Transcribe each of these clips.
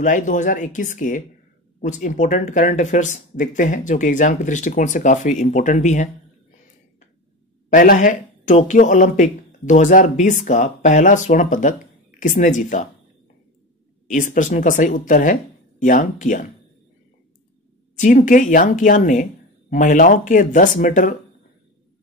जुलाई 2021 के कुछ important current affairs देखते हैं जो कि एग्जाम के दृष्टिकोण से काफी इंपॉर्टेंट भी हैं। पहला है, टोक्यो ओलंपिक 2020 का पहला स्वर्ण पदक किसने जीता? इस प्रश्न का सही उत्तर है यांग कियान। चीन के यांग कियान ने महिलाओं के 10 मीटर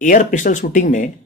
एयर पिस्टल शूटिंग में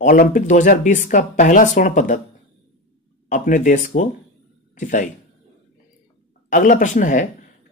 ओलंपिक 2020 का पहला स्वर्ण पदक अपने देश को जिताई। अगला प्रश्न है,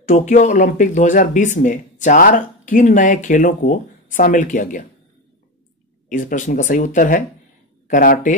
टोक्यो ओलंपिक 2020 में 4 किन नए खेलों को शामिल किया गया? इस प्रश्न का सही उत्तर है कराटे,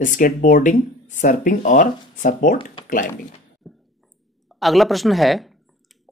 स्केटबोर्डिंग, सर्फिंग और सपोर्ट क्लाइंबिंग। अगला प्रश्न है,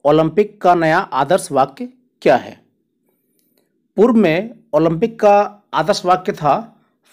ओलंपिक का नया आदर्श वाक्य क्या है? पूर्व में ओलंपिक का आदर्श वाक्य था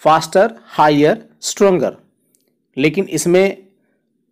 फास्टर, हायर, स्ट्रोंगर, लेकिन इसमें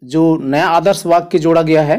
जो नया आदर्श वाक्य जोड़ा गया है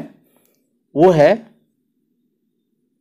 वो है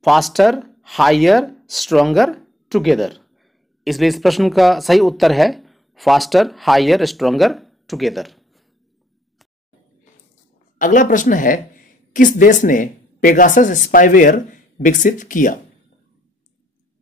फास्टर, हायर, स्ट्रोंगर टुगेदर। इसलिए इस प्रश्न का सही उत्तर है फास्टर, हायर, स्ट्रोंगर टुगेदर। अगला प्रश्न है, किस देश ने पेगासस स्पाईवेयर विकसित किया?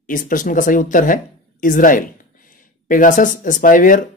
इस प्रश्न का सही उत्तर है इजराइल। पेगासस स्पाईवेयर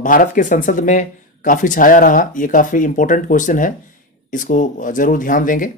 भारत के संसद में काफी छाया रहा। ये काफी इंपॉर्टेंट क्वेश्चन है, इसको जरूर ध्यान देंगे।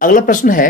अगला प्रश्न है,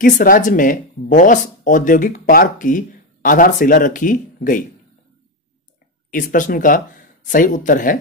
किस राज्य में बॉस औद्योगिक पार्क की आधारशिला रखी गई? इस प्रश्न का सही उत्तर है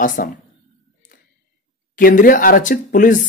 असम। केंद्रीय आरक्षित पुलिस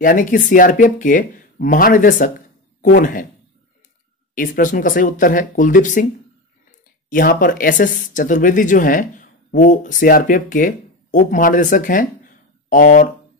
यानी कि सीआरपीएफ के महानिदेशक कौन है? इस प्रश्न का सही उत्तर है कुलदीप सिंह। यहां पर एसएस चतुर्वेदी जो हैं वो सीआरपीएफ के उप महानिदेशक हैं और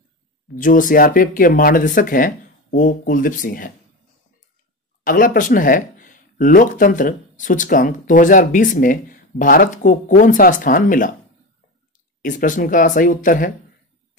जो सीआरपीएफ के महानिदेशक हैं वो कुलदीप सिंह हैं। अगला प्रश्न है, लोकतंत्र सूचकांक 2020 में भारत को कौन सा स्थान मिला? इस प्रश्न का सही उत्तर है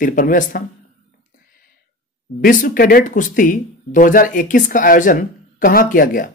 53वें स्थान। विश्व कैडेट कुश्ती 2021 का आयोजन कहां किया गया?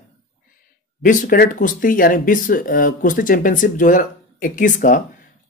विश्व कैडेट कुश्ती यानी विश्व कुश्ती चैंपियनशिप 2021 का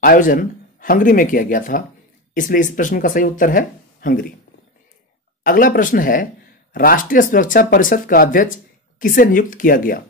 आयोजन हंगरी में किया गया था, इसलिए इस प्रश्न का सही उत्तर है हंगरी। अगला प्रश्न है, राष्ट्रीय सुरक्षा परिषद का अध्यक्ष किसे नियुक्त किया गया?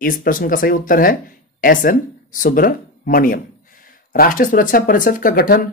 इस प्रश्न का सही उत्तर है एसएन सुब्रमण्यम। राष्ट्रीय सुरक्षा परिषद का गठन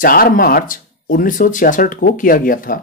4 मार्च 1966 को किया गया था,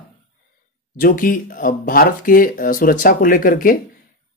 जो कि भारत के सुरक्षा को लेकर के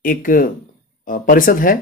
एक परिषद है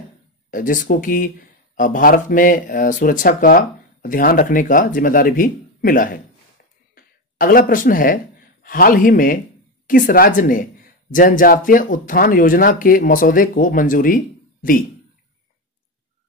जिसको कि भारत में सुरक्षा का ध्यान रखने का जिम्मेदारी भी मिला है। अगला प्रश्न है, हाल ही में किस राज्य ने जनजातीय उत्थान योजना के मसौदे को मंजूरी दी?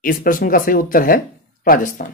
इस प्रश्न का सही उत्तर है राजस्थान।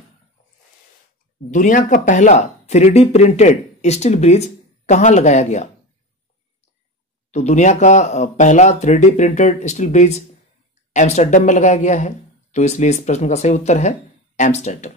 दुनिया का पहला 3D प्रिंटेड स्टील ब्रिज कहां लगाया गया? तो दुनिया का पहला 3D printed steel bridge Amsterdam में लगाया गया है, तो इसलिए इस प्रश्न का सही उत्तर है एम्स्टर्डम।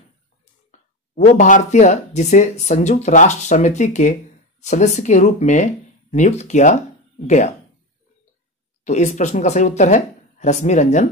वो भारतीय जिसे संयुक्त राष्ट्र समिति के सदस्य के रूप में नियुक्त किया गया, तो इस प्रश्न का सही उत्तर है रश्मि रंजन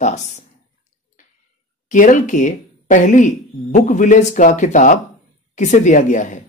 दास। केरल के पहली बुक विलेज का खिताब किसे दिया गया है?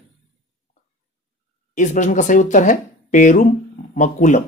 इस प्रश्न का सही उत्तर है पेरुम मक्कुलम,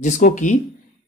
जिसको कि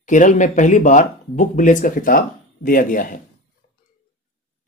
केरल में पहली बार बुक विलेज का खिताब दिया गया है।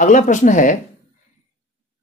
अगला प्रश्न है,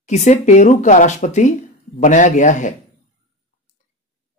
किसे पेरू का राष्ट्रपति बनाया गया है?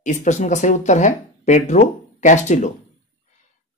इस प्रश्न का सही उत्तर है पेड्रो कैस्टिलो,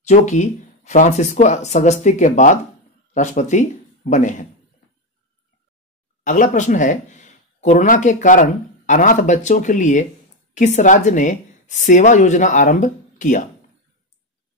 जो कि फ्रांसिस्को सगस्ती के बाद राष्ट्रपति बने हैं। अगला प्रश्न है, कोरोना के कारण अनाथ बच्चों के लिए किस राज्य ने सेवा योजना आरंभ किया?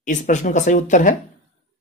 इस प्रश्न का सही उत्तर है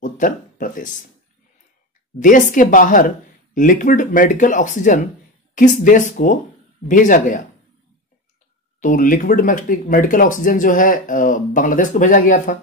उत्तर प्रदेश। देश के बाहर लिक्विड मेडिकल ऑक्सीजन किस देश को भेजा गया? तो लिक्विड मेडिकल ऑक्सीजन जो है बांग्लादेश को भेजा गया था,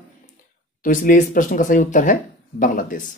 तो इसलिए इस प्रश्न का सही उत्तर है बांग्लादेश।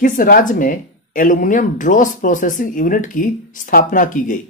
किस राज्य में एल्यूमिनियम ड्रॉस प्रोसेसिंग यूनिट की स्थापना की गई?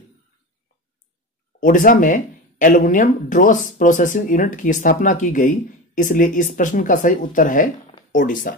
ओडिशा में एल्यूमिनियम ड्रॉस प्रोसेसिंग यूनिट की स्थापना की गई, इसलिए इस प्रश्न का सही उत्तर है ओडिशा।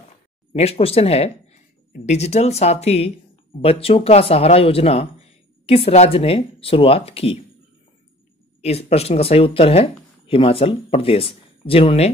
नेक्स्ट क्वेश्चन है, डिजिटल साथी बच्चों का सहारा योजना किस राज्य ने शुरुआत की? इस प्रश्न का सही उत्तर है हिमाचल प्रदेश, जिन्होंने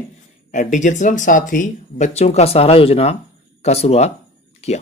डिजिटल साथी बच्चों का सहारा योजना का शुरुआत किया।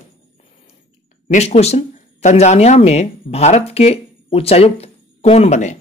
नेक्स्ट क्वेश्चन, तंजानिया में भारत के उच्चायुक्त कौन बने?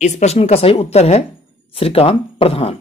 इस प्रश्न का सही उत्तर है श्रीकांत प्रधान।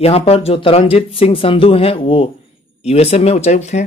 यहां पर जो तरनजीत सिंह संधू हैं वो यूएसए में उच्चायुक्त हैं,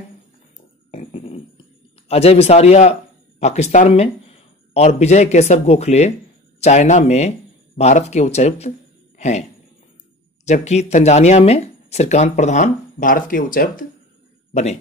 अजय विसारिया पाकिस्तान में और विजय केशव गोखले चाइना में भारत के उच्चायुक्त हैं, जबकि तंजानिया में श्रीकांत प्रधान भारत के उच्चायुक्त बने।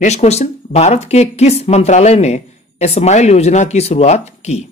नेक्स्ट क्वेश्चन, भारत के किस मंत्रालय ने स्माइल योजना की शुरुआत की?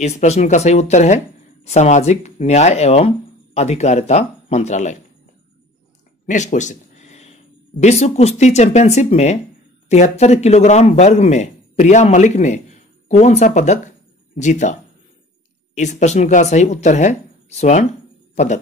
इस प्रश्न का सही उत्तर है सामाजिक न्याय एवं अधिकारिता मंत्रालय। नेक्स्ट क्वेश्चन, विश्व कुश्ती चैंपियनशिप में 73 किलोग्राम वर्ग में प्रिया मलिक ने कौन सा पदक जीता? इस प्रश्न का सही उत्तर है स्वर्ण पदक।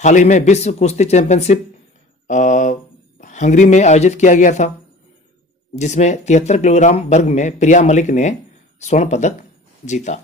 हाल ही में विश्व कुश्ती चैंपियनशिप हंगरी में आयोजित किया गया था, जिसमें 73 किलोग्राम वर्ग में प्रिया मलिक ने स्वर्ण पदक जीता।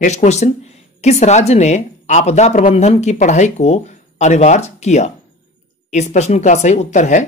नेक्स्ट क्वेश्चन, किस राज्य ने आपदा प्रबंधन की पढ़ाई को अनिवार्य किया? इस प्रश्न का सही उत्तर है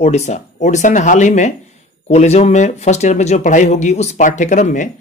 ओडिशा। ओडिशा ने हाल ही में कॉलेजों में फर्स्ट ईयर में जो पढ़ाई होगी उस पाठ्यक्रम में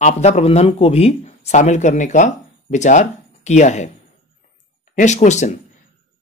आपदा प्रबंधन को भी शामिल करने का विचार किया है। नेक्स्ट क्वेश्चन,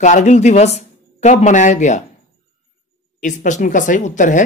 कारगिल दिवस कब मनाया गया? इस प्रश्न का सही उत्तर है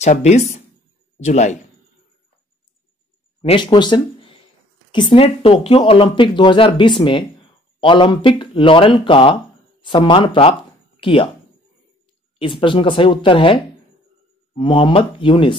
26 जुलाई। नेक्स्ट क्वेश्चन, किसने टोक्यो ओलंपिक 2020 में ओलंपिक लॉरेल का सम्मान प्राप्त किया? इस प्रश्न का सही उत्तर है मोहम्मद यूनिस,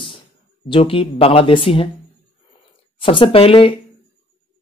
जो कि बांग्लादेशी हैं। सबसे पहले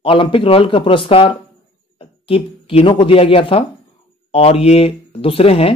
ओलंपिक लॉरेल का पुरस्कार कीनो को दिया गया था और ये दूसरे हैं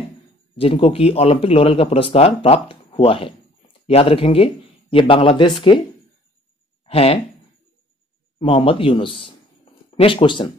जिनको कि ओलंपिक लॉरेल का पुरस्कार प्राप्त हुआ है। याद रखेंगे, ये बांग्लादेश के हैं मोहम्मद यूनुस। नेक्स्ट क्वेश्चन,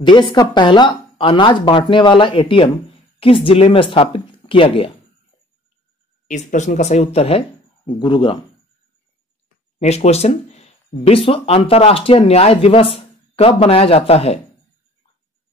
देश का पहला अनाज बांटने वाला एटीएम किस जिले में स्थापित किया गया? इस प्रश्न का सही उत्तर है गुरुग्राम। नेक्स्ट क्वेश्चन, विश्व अंतर्राष्ट्रीय न्याय दिवस कब मनाया जाता है?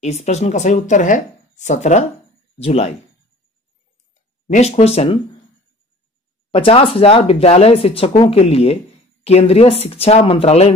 इस प्रश्न का सही उत्तर है 17 जुलाई। नेक्स्ट क्वेश्चन, 50,000 विद्यालय शिक्षकों के लिए केंद्रीय शिक्षा मंत्रालय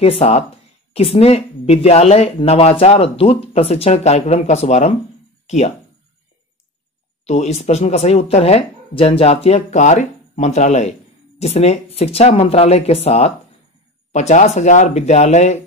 के साथ किसने विद्यालय नवाचार दूत प्रशिक्षण कार्यक्रम का शुभारंभ किया? तो इस प्रश्न का सही उत्तर है जनजातीय कार्य मंत्रालय, जिसने शिक्षा मंत्रालय के साथ 50,000 विद्यालय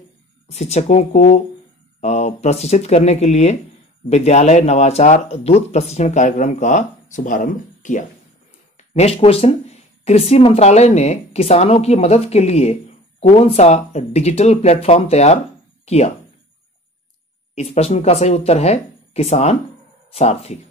शिक्षकों को प्रशिक्षित करने के लिए विद्यालय नवाचार दूत प्रशिक्षण कार्यक्रम का शुभारंभ किया। नेक्स्ट क्वेश्चन, कृषि मंत्रालय ने किसानों की मदद के लिए कौन सा डिजिटल प्लेटफॉर्म तैयार किया? इस प्रश्न का सही उत्तर है किसान सारथी।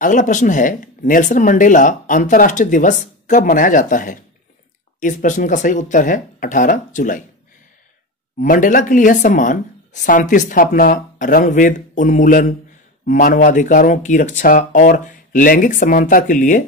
अगला प्रश्न है, नेल्सन मंडेला अंतर्राष्ट्रीय दिवस कब मनाया जाता है? इस प्रश्न का सही उत्तर है 18 जुलाई। मंडेला के लिए यह सम्मान शांति स्थापना, रंगभेद उन्मूलन, मानवाधिकारों की रक्षा और लैंगिक समानता के लिए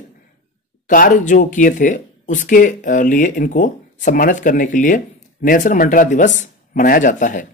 कार्य जो किए थे उसके लिए इनको सम्मानित करने के लिए नेल्सन मंडेला दिवस मनाया जाता है।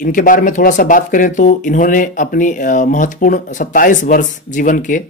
इनके बारे में थोड़ा सा बात करें तो इन्होंने अपनी महत्वपूर्ण 27 वर्ष जीवन के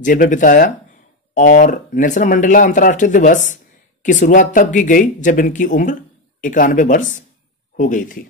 जेल में बिताया और नेल्सन मंडेला अंतर्राष्ट्रीय दिवस की शुरुआत तब की गई जब इनकी उम्र 91 वर्ष हो गई थी।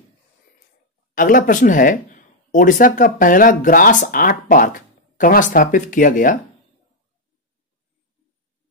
अगला प्रश्न है, ओडिशा का पहला ग्रास आर्ट पार्क कहां स्थापित किया गया?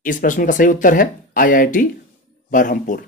इस प्रश्न का सही उत्तर है आईआईटी बरहमपुर।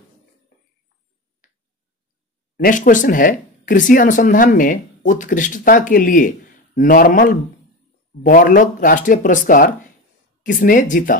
नेक्स्ट क्वेश्चन है, कृषि अनुसंधान में उत्कृष्टता के लिए नॉर्मन बोरलॉग राष्ट्रीय पुरस्कार किसने जीता?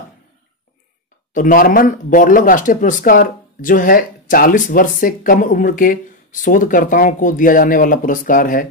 तो नॉर्मन बोरलॉग राष्ट्रीय पुरस्कार जो है 40 वर्ष से कम उम्र के शोधकर्ताओं को दिया जाने वाला पुरस्कार है।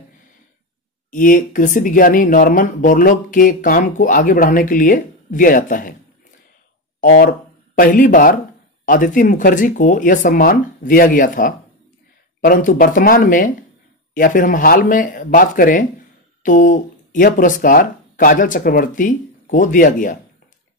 ये कृषि विज्ञानी नॉर्मन बोरलॉग के काम को आगे बढ़ाने के लिए दिया जाता है और पहली बार अदिति मुखर्जी को यह सम्मान दिया गया था, परंतु वर्तमान में या फिर हम हाल में बात करें तो यह पुरस्कार काजल चक्रवर्ती को दिया गया,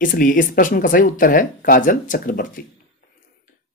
इसलिए इस प्रश्न का सही उत्तर है काजल चक्रवर्ती।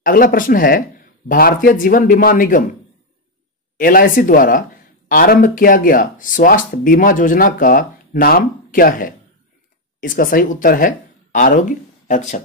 अगला प्रश्न है, भारतीय जीवन बीमा निगम LIC द्वारा आरंभ किया गया स्वास्थ्य बीमा योजना का नाम क्या है? इसका सही उत्तर है आरोग्य रक्षक।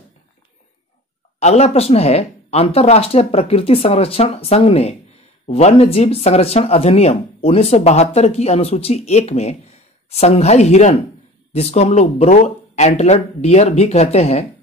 अगला प्रश्न है, अंतरराष्ट्रीय प्रकृति संरक्षण संघ ने वन्य जीव संरक्षण अधिनियम 1972 की अनुसूची 1 में संघाई हिरन, जिसको हम लोग ब्रो एंटलर्ड डियर भी कहते हैं,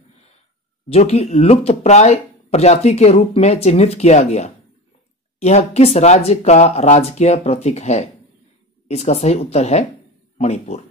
जो कि लुप्त प्राय प्रजाति के रूप में चिन्हित किया गया, यह किस राज्य का राजकीय प्रतीक है? इसका सही उत्तर है मणिपुर।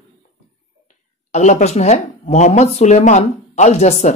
अगला प्रश्न है, मोहम्मद सुलेमान अल जस्सर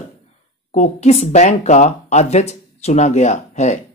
को किस बैंक का अध्यक्ष चुना गया है?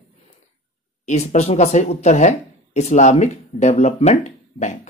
इस प्रश्न का सही उत्तर है Islamic development bank.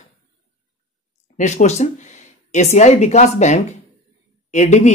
Next question, एशियाई विकास बैंक ADB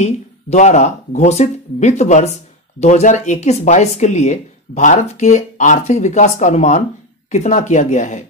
द्वारा घोषित वित्त वर्ष 2021-22 के लिए भारत के आर्थिक विकास का अनुमान कितना किया गया है?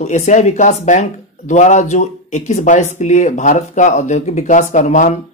तो एशियाई विकास बैंक द्वारा जो 21-22 के लिए भारत का औद्योगिक विकास का अनुमान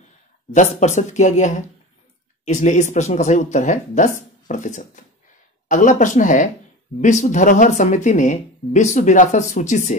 10% किया गया है, इसलिए इस प्रश्न का सही उत्तर है 10%। अगला प्रश्न है, विश्व धरोहर समिति ने विश्व विरासत सूची से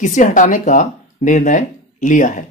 किसे हटाने का निर्णय लिया है?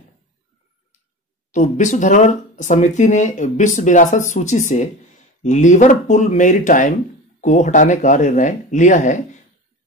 तो विश्व धरोहर समिति ने विश्व विरासत सूची से लिवरपूल मैरीटाइम को हटाने का निर्णय लिया है,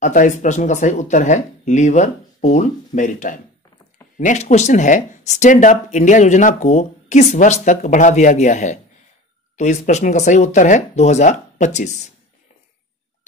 अतः इस प्रश्न का सही उत्तर है लिवरपूल मैरीटाइम। नेक्स्ट क्वेश्चन है, स्टैंड अप इंडिया योजना को किस वर्ष तक बढ़ा दिया गया है? तो इस प्रश्न का सही उत्तर है 2025।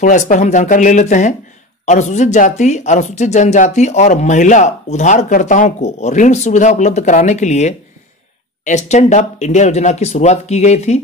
थोड़ा इस पर हम जानकारी ले लेते हैं। अनुसूचित जाति, अनुसूचित जनजाति और महिला उधारकर्ताओं को ऋण सुविधा उपलब्ध कराने के लिए स्टैंड अप इंडिया योजना की शुरुआत की गई थी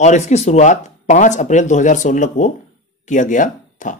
और इसकी शुरुआत 5 अप्रैल 2016 को किया गया था।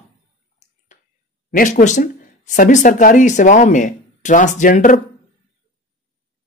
नेक्स्ट क्वेश्चन, सभी सरकारी सेवाओं में ट्रांसजेंडर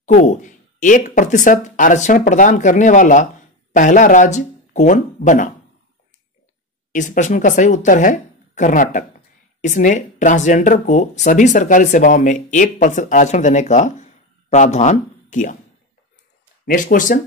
को 1% आरक्षण प्रदान करने वाला पहला राज्य कौन बना? इस प्रश्न का सही उत्तर है कर्नाटक। इसने ट्रांसजेंडर को सभी सरकारी सेवाओं में 1% आरक्षण देने का प्रावधान किया। नेक्स्ट क्वेश्चन,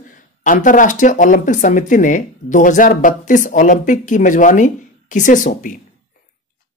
अंतरराष्ट्रीय ओलंपिक समिति ने 2032 ओलंपिक की मेजबानी किसे सौंपी?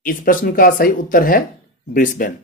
इस प्रश्न का सही उत्तर है ब्रिस्बेन।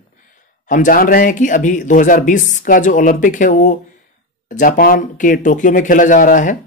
हम जान रहे हैं कि अभी 2020 का जो ओलंपिक है वो जापान के टोक्यो में खेला जा रहा है।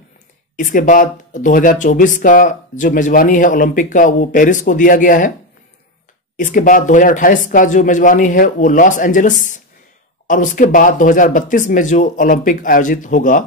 इसके बाद 2024 का जो मेजबानी है ओलंपिक का वो पेरिस को दिया गया है। इसके बाद 2028 का जो मेजबानी है वो लॉस एंजलिस, और उसके बाद 2032 में जो ओलंपिक आयोजित होगा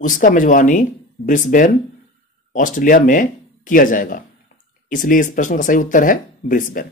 उसका मेजबानी ब्रिस्बेन ऑस्ट्रेलिया में किया जाएगा, इसलिए इस प्रश्न का सही उत्तर है ब्रिस्बेन।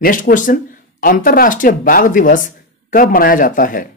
नेक्स्ट क्वेश्चन, अंतरराष्ट्रीय बाघ दिवस कब मनाया जाता है?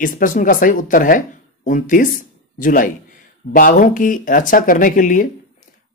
इस प्रश्न का सही उत्तर है 29 जुलाई। बाघों की रक्षा करने के लिए,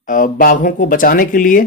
बाघों को बचाने के लिए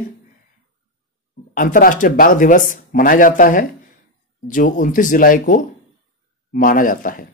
अंतरराष्ट्रीय बाघ दिवस मनाया जाता है, जो 29 जुलाई को माना जाता है।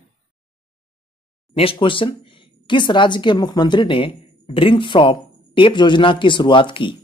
नेक्स्ट क्वेश्चन, किस राज्य के मुख्यमंत्री ने ड्रिंक फ्रॉम टेप योजना की शुरुआत की?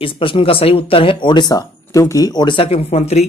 इस प्रश्न का सही उत्तर है ओडिशा, क्योंकि ओडिशा के मुख्यमंत्री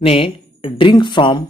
ने ड्रिंक फ्रॉम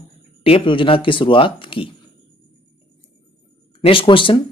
टेप योजना की शुरुआत की। नेक्स्ट क्वेश्चन,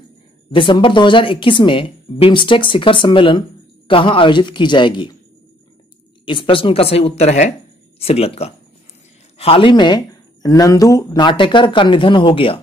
दिसंबर 2021 में बिम्स्टेक शिखर सम्मेलन कहां आयोजित की जाएगी? इस प्रश्न का सही उत्तर है श्रीलंका। हाल ही में नंदू नाटेकर का निधन हो गया,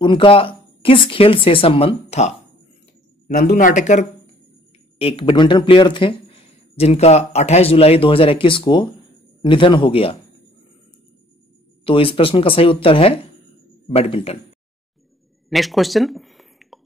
उनका किस खेल से संबंध था? नंदू नाटेकर एक बैडमिंटन प्लेयर थे जिनका 28 जुलाई 2021 को निधन हो गया, तो इस प्रश्न का सही उत्तर है बैडमिंटन। नेक्स्ट क्वेश्चन,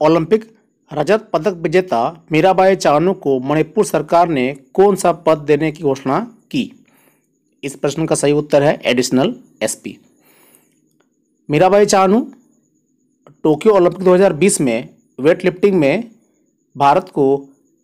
ओलंपिक रजत पदक विजेता मीराबाई चानू को मणिपुर सरकार ने कौन सा पद देने की घोषणा की? इस प्रश्न का सही उत्तर है additional SP। Mirabai Chanu Tokyo Olympic 2020 में वेट लिफ्टिंग में भारत को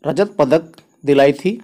रजत पदक दिलाई थी।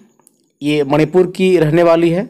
ये मणिपुर की रहने वाली है,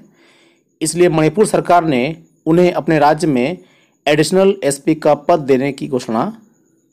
इसलिए मणिपुर सरकार ने उन्हें अपने राज्य में एडिशनल SP का पद देने की घोषणा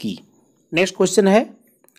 की। नेक्स्ट क्वेश्चन है,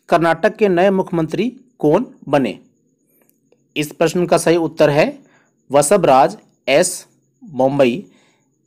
कर्नाटक के नए मुख्यमंत्री कौन बने? इस प्रश्न का सही उत्तर है वसुबराज S बोम्मई,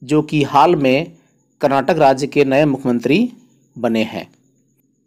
जो कि हाल में कर्नाटक राज्य के नए मुख्यमंत्री बने हैं।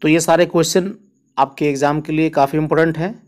तो ये सारे क्वेश्चन आपके एग्जाम के लिए काफ़ी इम्पोर्टेंट हैं,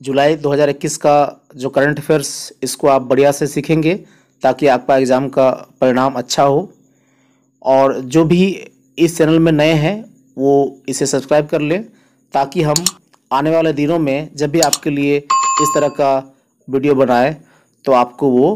जुलाई 2021 का जो करंट अफेयर्स, इसको आप बढ़िया से सीखेंगे ताकि आपका एग्ज़ाम का परिणाम अच्छा हो। और जो भी इस चैनल में नए हैं वो इसे सब्सक्राइब कर लें ताकि हम आने वाले दिनों में जब भी आपके लिए इस तरह का वीडियो बनाए तो आपको वो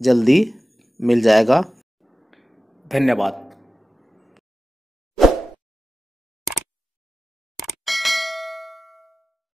जल्दी मिल जाएगा। धन्यवाद।